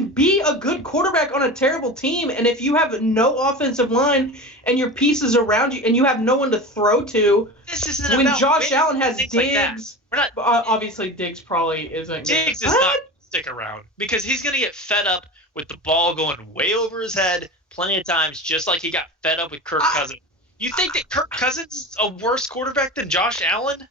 be a good quarterback on a terrible team, and if you have no offensive line and your pieces around you, and you have no one to throw to, this isn't when about Josh Allen has things Diggs, like that. We're not. Obviously Diggs probably isn't. Diggs is not stick around because he's gonna get fed up with the ball going way over his head plenty of times, just like he got fed up with Kirk Cousins. You think that Kirk Cousins is a worse quarterback than Josh Allen?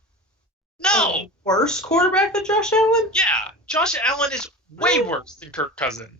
No. A worse quarterback than Josh Allen? Yeah, Josh Allen is way worse than Kirk Cousins.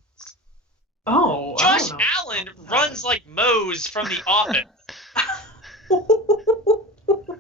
Oh, Josh Allen runs like Mose from The Office.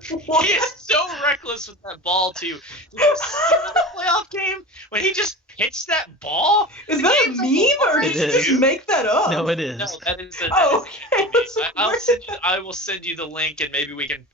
He is so reckless with that ball too. Did you see the playoff game when he just pitched that ball? Is that a meme or did you just make that up? No, it is. No, that is a. Okay. I will send you the link and maybe we can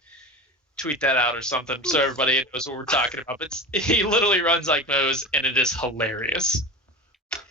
tweet that out or something so everybody knows what we're talking about. But he literally runs like Mose and it is hilarious.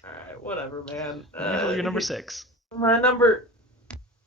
All right, whatever, man. Your number 6. My number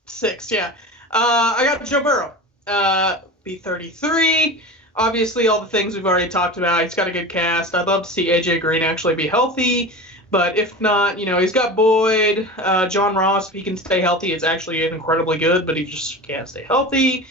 6, yeah. I got Joe Burrow. Be 33. Obviously, all the things we've already talked about. He's got a good cast. I'd love to see AJ Green actually be healthy. But if not, he's got Boyd, John Ross. If he can stay healthy, it's actually incredibly good, but he just can't stay healthy.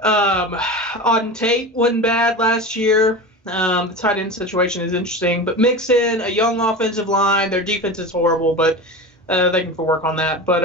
Auden Tate wasn't bad last year. The tight end situation is interesting, but mix in a young offensive line. Their defense is horrible, but they can work on that. But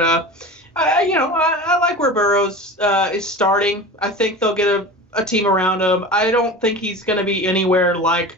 I like where Burrows is starting. I think they'll get a team around him. I don't think he's going to be anywhere like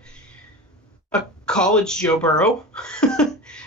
a college Joe Burrow.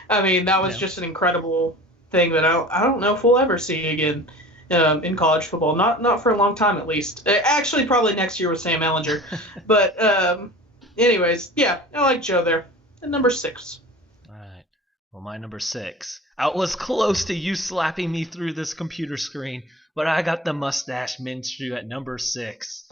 I mean, that was just an incredible thing that I don't know if we'll ever see again in college football. Not for a long time, at least. Actually, probably next year with Sam Ehlinger. But anyways, yeah, I like Joe there. And number 6. All right. Well, my number 6. I was close to you slapping me through this computer screen, but I got the mustache Minshew at number 6.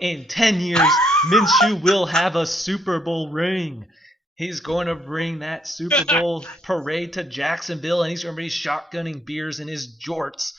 In 10 years, Minshew will have a Super Bowl ring. He's going to bring that Super Bowl parade to Jacksonville, and he's going to be shotgunning beers in his jorts,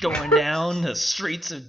going down the streets of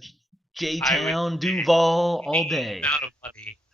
J-Town, Duval, all day.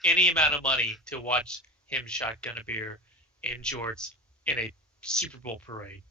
Any amount of money to watch him shotgun a beer in jorts in a Super Bowl parade.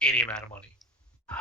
Any amount of money.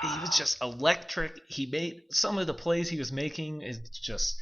He was just electric. He made some of the plays he was making is just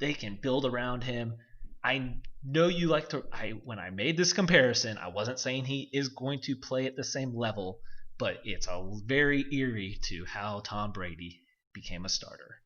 they can build around him. I know you like to. When I made this comparison, I wasn't saying he is going to play at the same level, but it's a very eerie to how Tom Brady became a starter.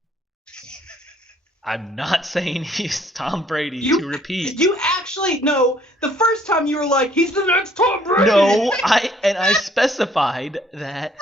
I'm not saying he's Tom Brady to repeat. You actually no. The first time you were like, he's the next Tom Brady. No, I specified that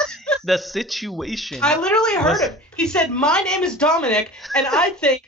the situation. I literally heard him. He said, "My name is Dominic, and I think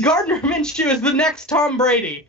Gardner Minshew is the next Tom Brady."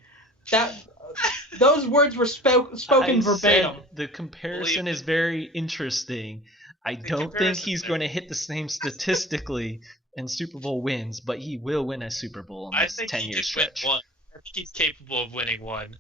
Those words were spoken verbatim. The comparison is very interesting. I don't think he's going to hit the same statistically in Super Bowl wins, but he will win a Super Bowl in this 10-year stretch. I think he's capable of winning one.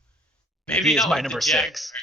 Maybe He is not my with number the 6.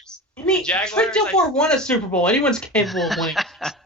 Jaguars. Trent Dilfer won a Super Bowl. Anyone's capable of winning.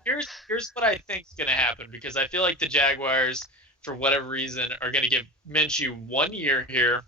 Here's what I think is going to happen, because I feel like the Jaguars, for whatever reason, are going to give Minshew 1 year here,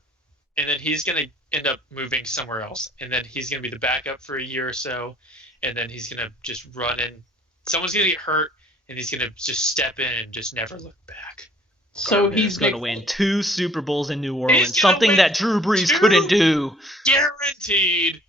and then he's going to end up moving somewhere else, and then he's going to be the backup for a year or so, and then he's going to just run in. Someone's going to get hurt, and he's going to just step in and just never look back. So He's going to win 2 Super Bowls in New Orleans, gonna something win that Drew Brees 2 couldn't do. Guaranteed.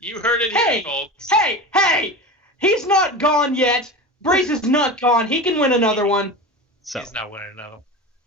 You heard it Hey, here, folks. hey! He's not gone yet. Brees is not gone. He can win another one. So He's not winning another.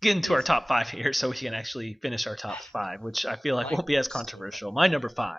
get into our top 5 here so we can actually finish our top 5, which I feel like won't be as controversial. My number 5,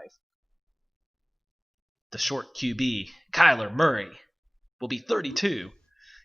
the short QB, Kyler Murray, will be 32.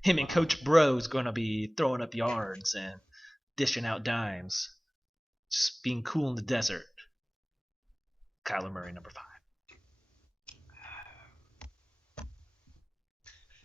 Him and Coach Bro's going to be throwing up yards and dishing out dimes. Just being cool in the desert. Kyler Murray, number 5.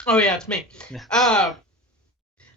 Oh yeah, it's me.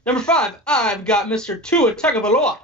Number 5, I've got Mr. Tua Tagovailoa.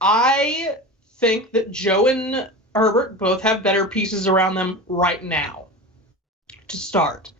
I think that Joe and Herbert both have better pieces around them right now to start.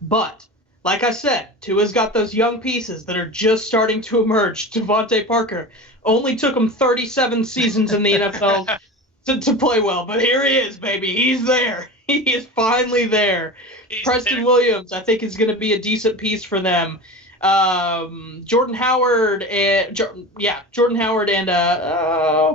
But, like I said, Tua's got those young pieces that are just starting to emerge. Devontae Parker only took him 37 seasons in the NFL to play well. But here he is, baby. He's there. He is finally there. Preston Williams, I think, is going to be a decent piece for them. Jordan Howard and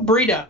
Breida.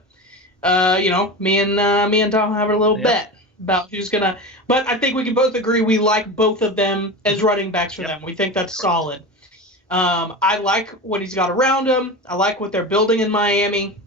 Me and Tom have a little bet about who's gonna. But I think we can both agree we like both of them as running backs for them. We think that's solid. I like what he's got around him. I like what they're building in Miami.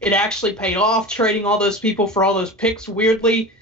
It actually paid off trading all those people for all those picks. Weirdly,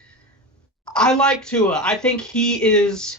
I like Tua. I think he is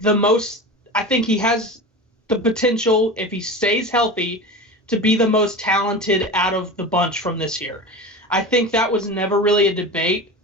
the most. I think he has the potential, if he stays healthy, to be the most talented out of the bunch from this year. I think that was never really a debate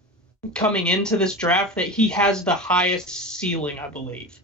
coming into this draft, that he has the highest ceiling, I believe.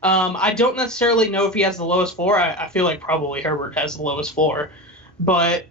I don't necessarily know if he has the lowest floor. I feel like probably Herbert has the lowest floor. But,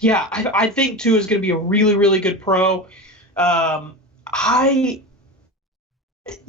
yeah, I think Tua is going to be a really, really good pro. You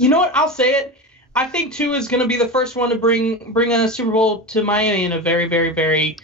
know what? I'll say it. I think Tua is going to be the first one to bring a Super Bowl to Miami in a very, very, very,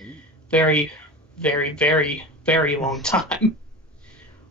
very, very, very, very long time.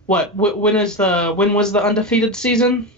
When was the undefeated season?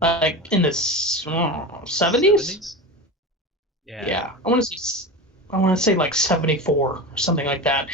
Like in the 70s? Yeah. I want to say like 74 or something like that.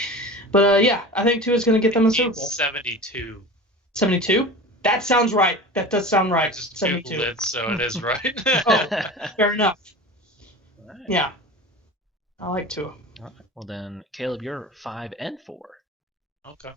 But yeah, I think Tua is going to get them a Super Bowl. 72. 72? That sounds right. That does sound right. I just 72. Googled it, so it is right. Oh, fair enough. All right. Yeah. I like Tua. All right. Well, then, Caleb, you're 5 and 4. Okay.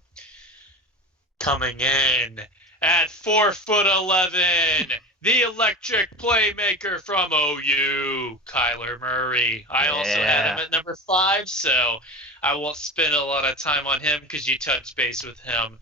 Coming in at 4'11", the electric playmaker from OU, Kyler Murray. I also had him at number 5, so I won't spend a lot of time on him because you touched base with him.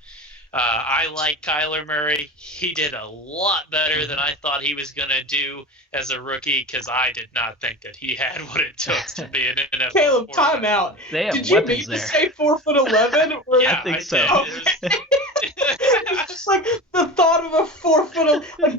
I like Kyler Murray. He did a lot better than I thought he was going to do as a rookie, because I did not think that he had what it took to be an NFL Caleb, quarterback. time out. They have Did you weapons mean there. to say 4'11"? Yeah, I think so. did. Okay. It's just like the thought of a 4 foot, like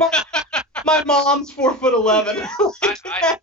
my mom's 4'11".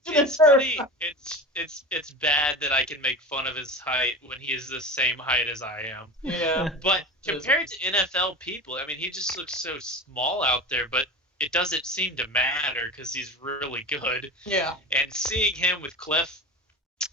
It's funny. It's bad that I can make fun of his height when he is the same height as I am. Yeah. But compared to NFL people, I mean, he just looks so small out there, but it doesn't seem to matter because he's really good. Yeah. And seeing him with Cliff,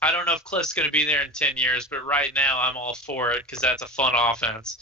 I don't know if Cliff's going to be there in 10 years, but right now I'm all for it because that's a fun offense.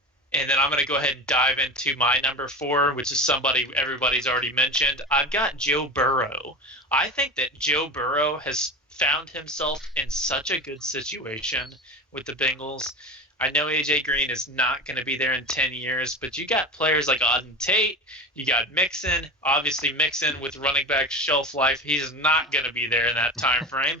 And then I'm going to go ahead and dive into my number 4, which is somebody everybody's already mentioned. I've got Joe Burrow. I think that Joe Burrow has found himself in such a good situation with the Bengals. I know A.J. Green is not going to be there in 10 years, but you got players like Auden Tate. You got Mixon. Obviously, Mixon with running back shelf life, he's not going to be there in that time frame.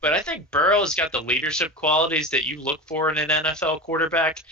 But I think Burrow's got the leadership qualities that you look for in an NFL quarterback.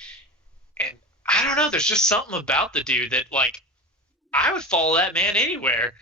And I don't know, there's just something about the dude that, like, I would follow that man anywhere.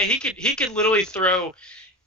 He could literally throw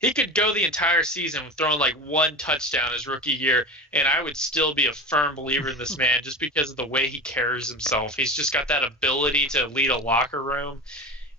he could go the entire season throwing like one touchdown his rookie year, and I would still be a firm believer in this man just because of the way he carries himself. He's just got that ability to lead a locker room,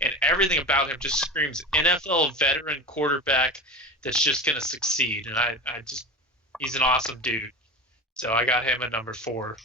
and everything about him just screams NFL veteran quarterback that's just going to succeed. And he's an awesome dude. So I got him at number 4.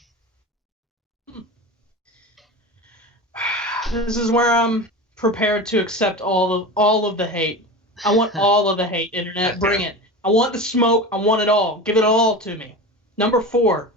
This is where I'm prepared to accept all of the hate. I want all of the hate, internet. Bring it. I want the smoke. I want it all. Give it all to me. Number 4,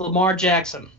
Lamar Jackson.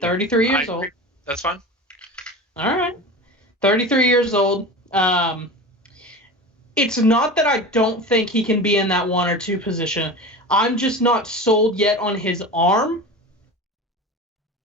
33 years old. That's fine. All right. 33 years old. It's not that I don't think he can be in that 1 or 2 position. I'm just not sold yet on his arm.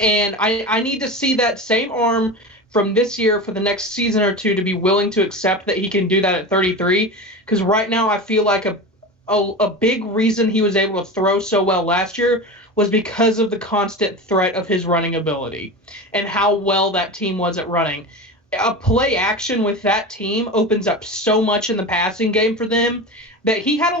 And I need to see that same arm from this year for the next season or 2 to be willing to accept that he can do that at 33. Because right now I feel like a big reason he was able to throw so well last year was because of the constant threat of his running ability and how well that team was at running. A play action with that team opens up so much in the passing game for them that he had a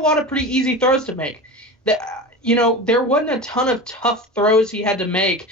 lot of pretty easy throws to make. There wasn't a ton of tough throws he had to make.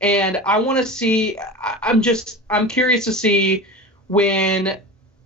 And I want to see, I'm curious to see when,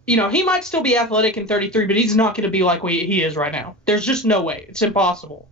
he might still be athletic in 33, but he's not going to be like he is right now. There's just no way. It's impossible.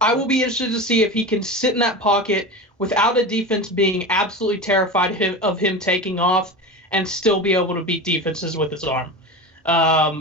I will be interested to see if he can sit in that pocket without a defense being absolutely terrified of him taking off and still be able to beat defenses with his arm.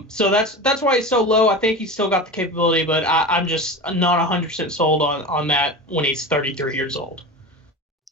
So that's why he's so low. I think he's still got the capability, but I'm just not 100% sold on that when he's 33 years old.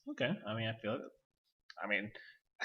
Okay. I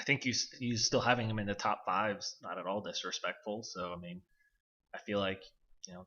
think you still having him in the top 5's not at all disrespectful. So, I feel like,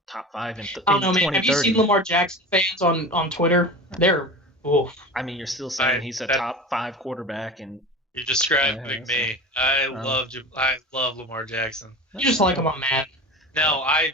top 5 in I don't know, man. Have you seen Lamar Jackson fans on Twitter? They're, oof. You're still saying he's a top 5 quarterback, and you're describing me. I love Lamar Jackson. You just like him on Madden. No, I've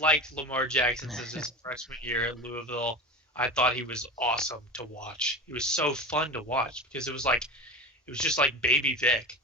liked Lamar Jackson since his freshman year at Louisville. I thought he was awesome to watch. He was so fun to watch because it was just like baby Vic,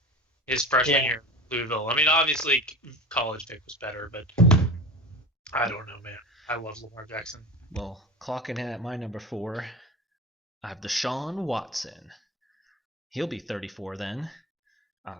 his freshman year at Louisville. Obviously college Vic was better, but I don't know, man. I love Lamar Jackson. Well, clocking in at my number 4, I have Deshaun Watson. He'll be 34 then. I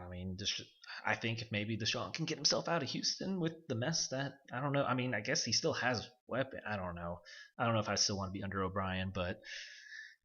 think if maybe Deshaun can get himself out of Houston with the mess that, I don't know. I guess he still has weapon. I don't know. I don't know if I still want to be under O'Brien, but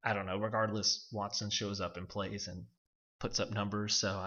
I don't know. Regardless, Watson shows up and plays and puts up numbers. So,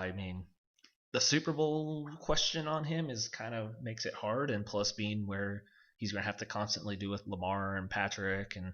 the Super Bowl question on him is kind of makes it hard. And plus being where he's going to have to constantly do with Lamar and Patrick and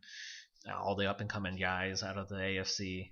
all the up and coming guys out of the AFC.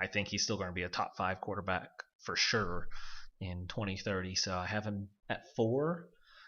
I think he's still going to be a top 5 quarterback for sure in 2030. So I have him at 4.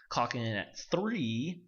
Clocking in at 3,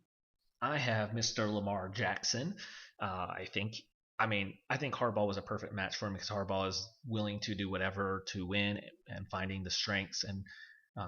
I have Mr. Lamar Jackson. I think Harbaugh was a perfect match for him because Harbaugh is willing to do whatever to win and finding the strengths. And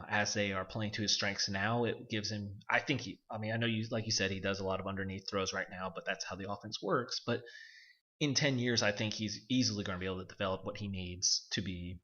as they are playing to his strengths now, it gives him. I know you, like you said, he does a lot of underneath throws right now, but that's how the offense works. But in 10 years, I think he's easily going to be able to develop what he needs to be,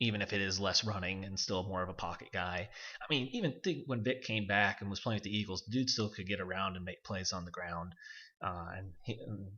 even if it is less running and still more of a pocket guy. Even think when Vic came back and was playing with the Eagles, the dude still could get around and make plays on the ground. And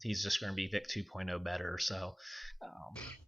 he's just going to be Vic 2.0 better. So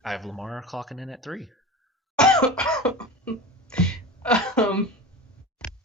I have Lamar clocking in at 3. All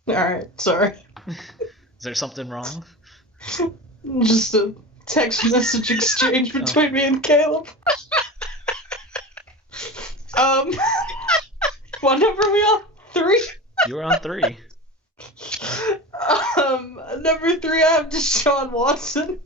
right, sorry. Is there something wrong? Just a text message exchange between me and Caleb. What number are we on? 3? You were on 3. Number 3, I have Deshaun Watson.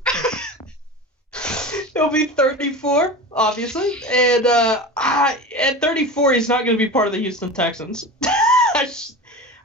He'll be 34, obviously, and at 34, he's not going to be part of the Houston Texans.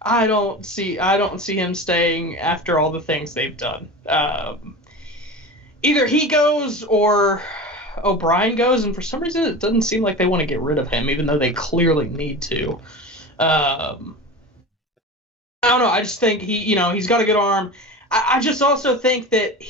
I don't see him staying after all the things they've done. Either he goes or O'Brien goes, and for some reason it doesn't seem like they want to get rid of him, even though they clearly need to. I don't know. I just think he's got a good arm. I just also think that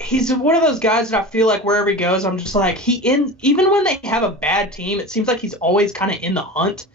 he's one of those guys that I feel like wherever he goes, I'm just like even when they have a bad team, it seems like he's always kind of in the hunt,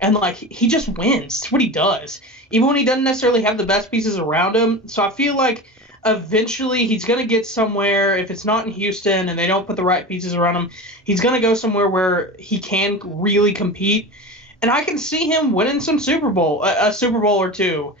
and like he just wins. It's what he does, even when he doesn't necessarily have the best pieces around him. So I feel like eventually he's gonna get somewhere. If it's not in Houston and they don't put the right pieces around him, he's gonna go somewhere where he can really compete, and I can see him winning some Super Bowl, a Super Bowl or two.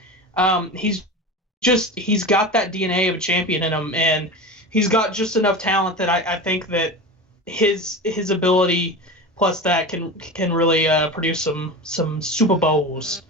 He's got that DNA of a champion in him, and he's got just enough talent that I think that his ability plus that can really produce some Super Bowls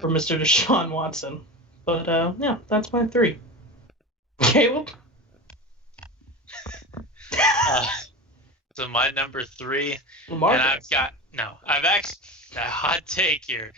for Mr. Deshaun Watson. But yeah, that's my 3. Caleb? So my number 3, Lamar and Jackson. I've actually a hot take here.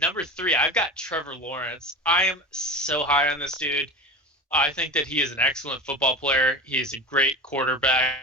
Number 3, I've got Trevor Lawrence. I am so high on this dude. I think that he is an excellent football player. He is a great quarterback,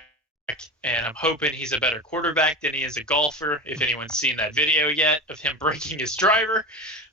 and I'm hoping he's a better quarterback than he is a golfer, if anyone's seen that video yet of him breaking his driver.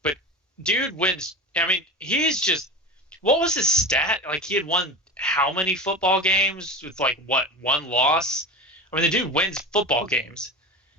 But dude wins. I mean, he's just – what was his stat? Like, he had won how many football games with, like, what, 1 loss? I mean, the dude wins football games.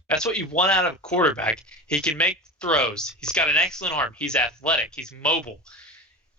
That's what you want out of a quarterback. He can make throws. He's got an excellent arm. He's athletic. He's mobile.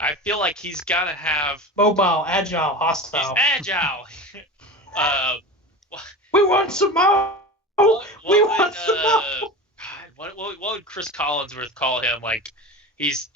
I feel like he's got to have – mobile, agile, hostile. He's agile. We want some more. We want some more. What would Chris Collinsworth call him? Like, he's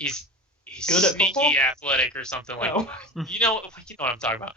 Good at sneaky football? athletic or something like No. that. You know what I'm talking about.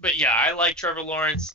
But yeah, I like Trevor Lawrence.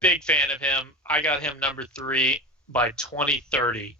Big fan of him. I got him number 3 by 2030.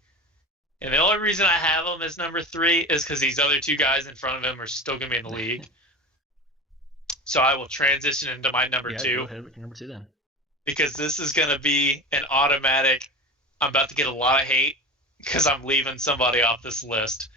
And the only reason I have him as number 3 is because these other 2 guys in front of him are still going to be in the league. So I will transition into my number 2. Go ahead with your number 2 then. Because this is going to be an automatic. I'm about to get a lot of hate because I'm leaving somebody off this list.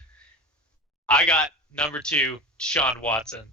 I got number 2, Deshaun Watson.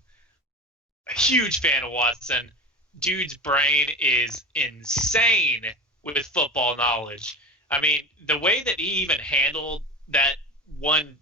A huge fan of Watson. Dude's brain is insane with football knowledge. I mean, the way that he even handled that one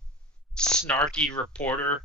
snarky reporter,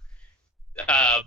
I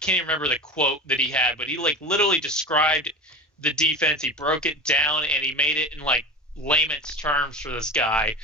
can't even remember the quote that he had, but he like literally described the defense. He broke it down and he made it in like layman's terms for this guy.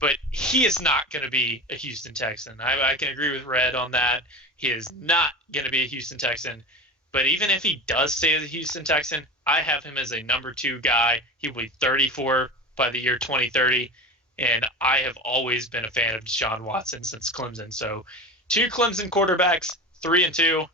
But he is not going to be a Houston Texan. I can agree with Red on that. He is not going to be a Houston Texan. But even if he does stay as a Houston Texan, I have him as a number 2 guy. He will be 34 by the year 2030. And I have always been a fan of Deshaun Watson since Clemson. So 2 Clemson quarterbacks, 3 and 2.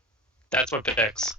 That's my picks.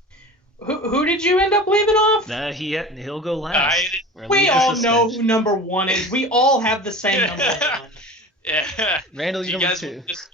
Who did you end up leaving off? He'll go last. We all know who number 1 is. We all have the same number 1. Yeah. Randall, you number guys 2. Just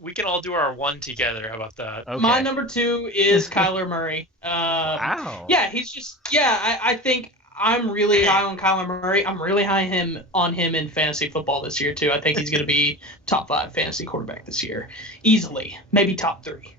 we can all do our 1 together. How about that? Okay. My number 2 is Kyler Murray. Wow. Yeah, he's just I think I'm really high on Kyler Murray. I'm really high on him in fantasy football this year too. I think he's going to be top 5 fantasy quarterback this year, easily, maybe top 3.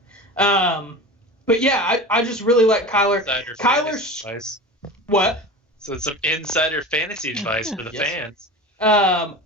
But yeah, I just really like Kyler. Kyler's advice. What? So it's some insider fantasy advice for the Yes. fans.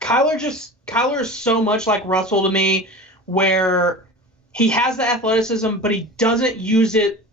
Kyler is so much like Russell to me, where he has the athleticism, but he doesn't use it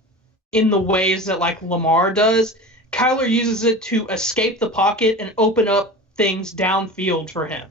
in the ways that like Lamar does. Kyler uses it to escape the pocket and open up things downfield for him.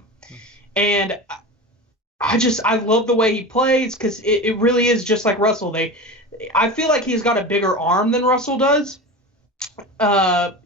And I love the way he plays because it really is just like Russell. I feel like he's got a bigger arm than Russell does.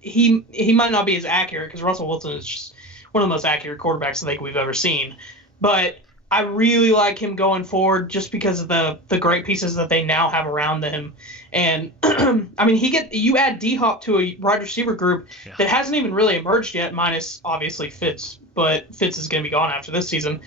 He might not be as accurate because Russell Wilson is just one of the most accurate quarterbacks I think we've ever seen. But I really like him going forward just because of the great pieces that they now have around him. And I mean, you add D-Hop to a wide receiver group that hasn't even really emerged yet, minus obviously Fitz. But Fitz is going to be gone after this season.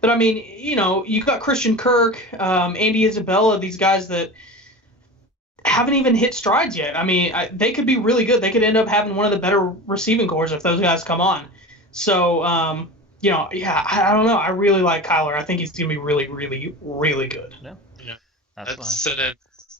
But I mean, you got Christian Kirk, Andy Isabella, these guys that haven't even hit strides yet. I mean, they could be really good. They could end up having one of the better receiving cores if those guys come on. So, I don't know. I really like Kyler. I think he's going to be really, really, really good. No. Yeah.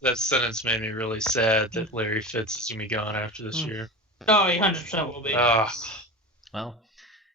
That sentence made me really sad that Larry Fitz is going to be gone after this year. Oh, he 100% will be. Well,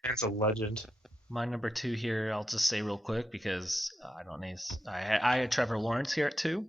It's a legend. My number 2 here, I'll just say real quick because I don't need. I had Trevor Lawrence here at 2.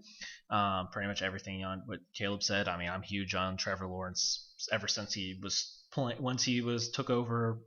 Pretty much everything on what Caleb said. I mean, I'm huge on Trevor Lawrence ever since he was playing. Once he took over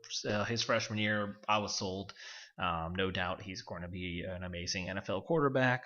his freshman year, I was sold. No doubt he's going to be an amazing NFL quarterback.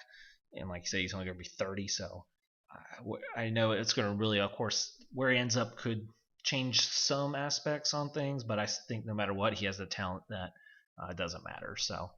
And like you said, he's only going to be 30, so I know it's going to really, of course, where he ends up could change some aspects on things, but I think no matter what, he has the talent that it doesn't matter. So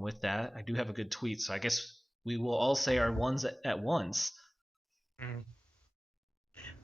with that, I do have a good tweet, so I guess we will all say our ones at once.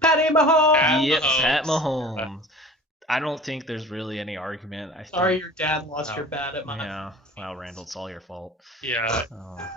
Patty Mahomes. Yep, Pat Mahomes. I don't think there's really any argument. Sorry, your dad lost your bat at my. Yeah, well, Randall, it's all your fault. Yeah,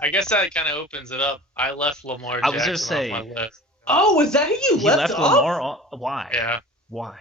I guess that kind of opens it up. I left Lamar Jackson off my list. Oh, is that who you left off? Lamar off? Why? Yeah. Why?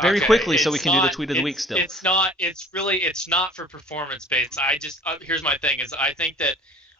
Very quickly, so we can do the tweet of the week still. It's not. It's not for performance based. I just here's my thing: is I think that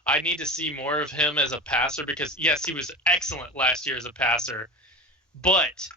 I need to see more of him as a passer because yes, he was excellent last year as a passer, but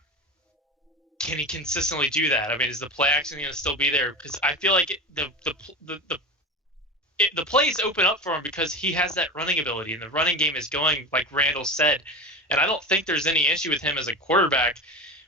can he consistently do that? I mean, is the play action going to still be there? Because I feel like the plays open up for him because he has that running ability and the running game is going like Randall said, and I don't think there's any issue with him as a quarterback.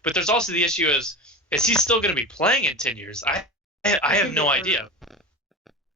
But there's also the issue is he still going to be playing in 10 years? I have no idea.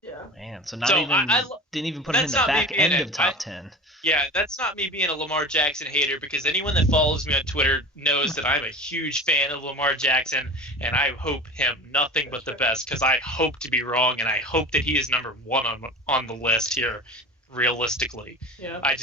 Yeah. Man, so didn't even put him in the back end of top 10. Yeah, that's not me being a Lamar Jackson hater because anyone that follows me on Twitter knows that I'm a huge fan of Lamar Jackson and I hope him nothing but the best because I hope to be wrong and I hope that he is number 1 on the list here realistically. Yeah. I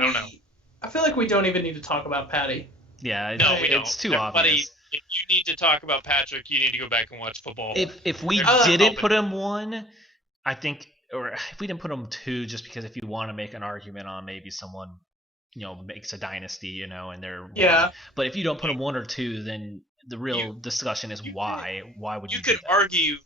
don't know. I feel like we don't even need to talk about Patty. Yeah, no, we don't. It's too obvious. If you need to talk about Patrick, you need to go back and watch football. If we didn't put him 1, I think, or if we didn't put him 2, just because if you want to make an argument on maybe someone, makes a dynasty, and they're yeah. 1. But if you don't put him 1 or 2, then the real discussion is why. Why would you? You could argue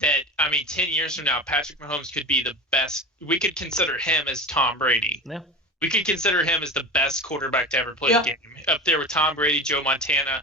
that 10 years from now, Patrick Mahomes could be the best. We could consider him as Tom Brady. Yeah. We could consider him as the best quarterback to ever play the game, up there with Tom Brady, Joe Montana,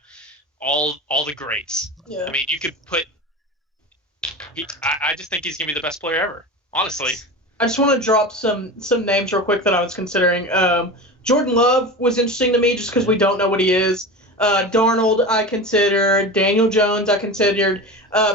all the greats. Yeah. I mean, you could put. I just think he's gonna be the best player ever. Honestly. I just want to drop some names real quick that I was considering. Jordan Love was interesting to me just because we don't know what he is. Darnold, I considered. Daniel Jones, I considered.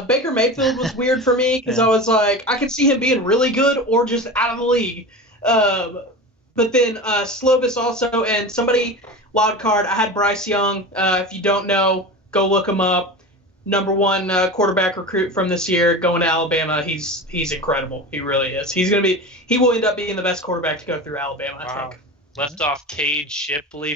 Baker Mayfield was weird for me because I was like, I could see him being really good or just out of the league. But then Slovis also, and somebody, wild card, I had Bryce Young. If you don't know, go look him up. Number 1 quarterback recruit from this year, going to Alabama. He's incredible. He really is. He will end up being the best quarterback to go through Alabama, I think. Left off Cade Shipley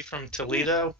from Toledo.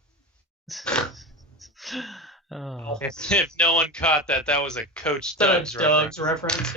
Oh. If no one caught that was a Coach Doug's reference.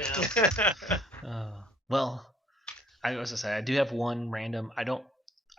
Yeah. Well, I was to say I do have one random. I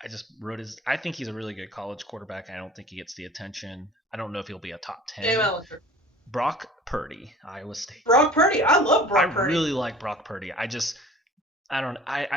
just wrote his. I think he's a really good college quarterback. I don't think he gets the attention. I don't know if he'll be a top 10. Brock Purdy, Iowa State. Brock Purdy, I love Brock Purdy. I really like Brock Purdy. I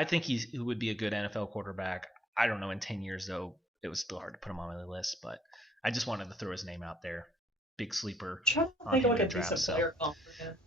think he would be a good NFL quarterback. I don't know in 10 years though. It was still hard to put him on my list, but I just wanted to throw his name out there. Big sleeper. On him in draft, so.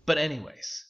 But anyways,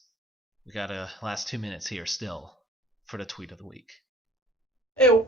we got a last 2 minutes here still for the tweet of the week. Ew.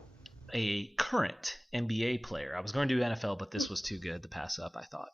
A current NBA player. I was going to do NFL, but this was too good to pass up, I thought.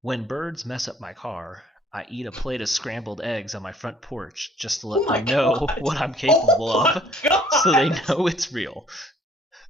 When birds mess up my car, I eat a plate of scrambled eggs on my front porch just to let them know what I'm capable of, so they know it's real.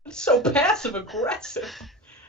It's so passive aggressive.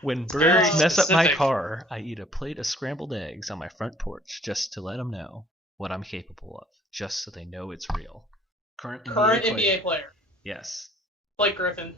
When birds mess up my car, I eat a plate of scrambled eggs on my front porch just to let them know what I'm capable of, just so they know it's real. Current NBA player. Yes. Blake Griffin.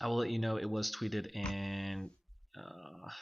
I will let you know it was tweeted in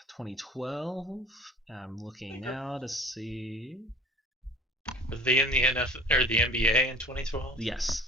2012. I'm looking now to see. Was they in the NFL or the NBA in 2012? Yes.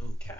Okay.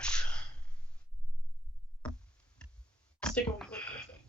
Stick with Blake Griffin.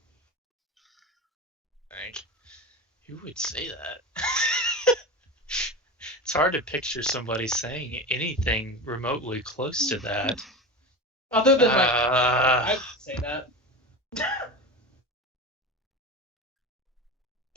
Who would say that? It's hard to picture somebody saying anything remotely close to that. Other than I would say that.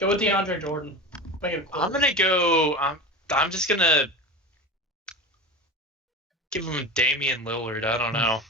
Go with DeAndre Jordan. Make it a quarter. I'm gonna go. I'm just gonna give him Damian Lillard. I don't know.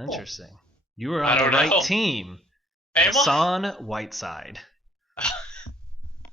Interesting. You were I on the don't right know. team. Am I? Hassan Whiteside.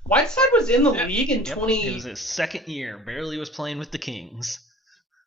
Whiteside was in the Yeah. league in Yep, 20. It was his second year. Barely was playing with the Kings.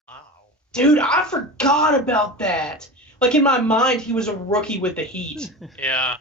Wow. Dude, I forgot about that. Like in my mind, he was a rookie with the Heat. Yeah.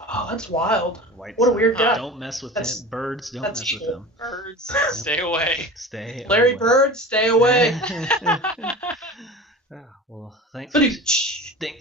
Oh, that's wild. Whiteside. What a weird guy. Don't mess with That's- him. Birds, don't that's mess with evil. him. Birds, stay away. Stay Larry away. Bird, stay away. Well, thanks. Ew.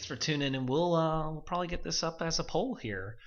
For tuning in. We'll probably get this up as a poll here.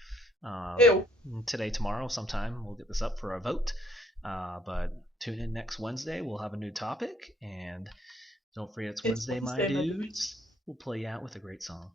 Today, tomorrow, sometime we'll get this up for a vote. But tune in next Wednesday. We'll have a new topic, and don't forget it's Wednesday, my dudes. We'll play you out with a great song.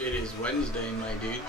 It is Wednesday, my dudes.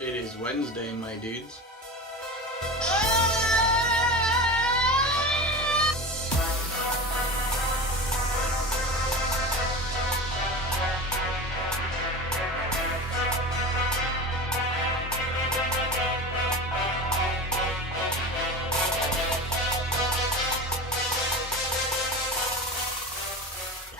It is Wednesday, my dudes.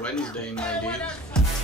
Wednesday, my dudes.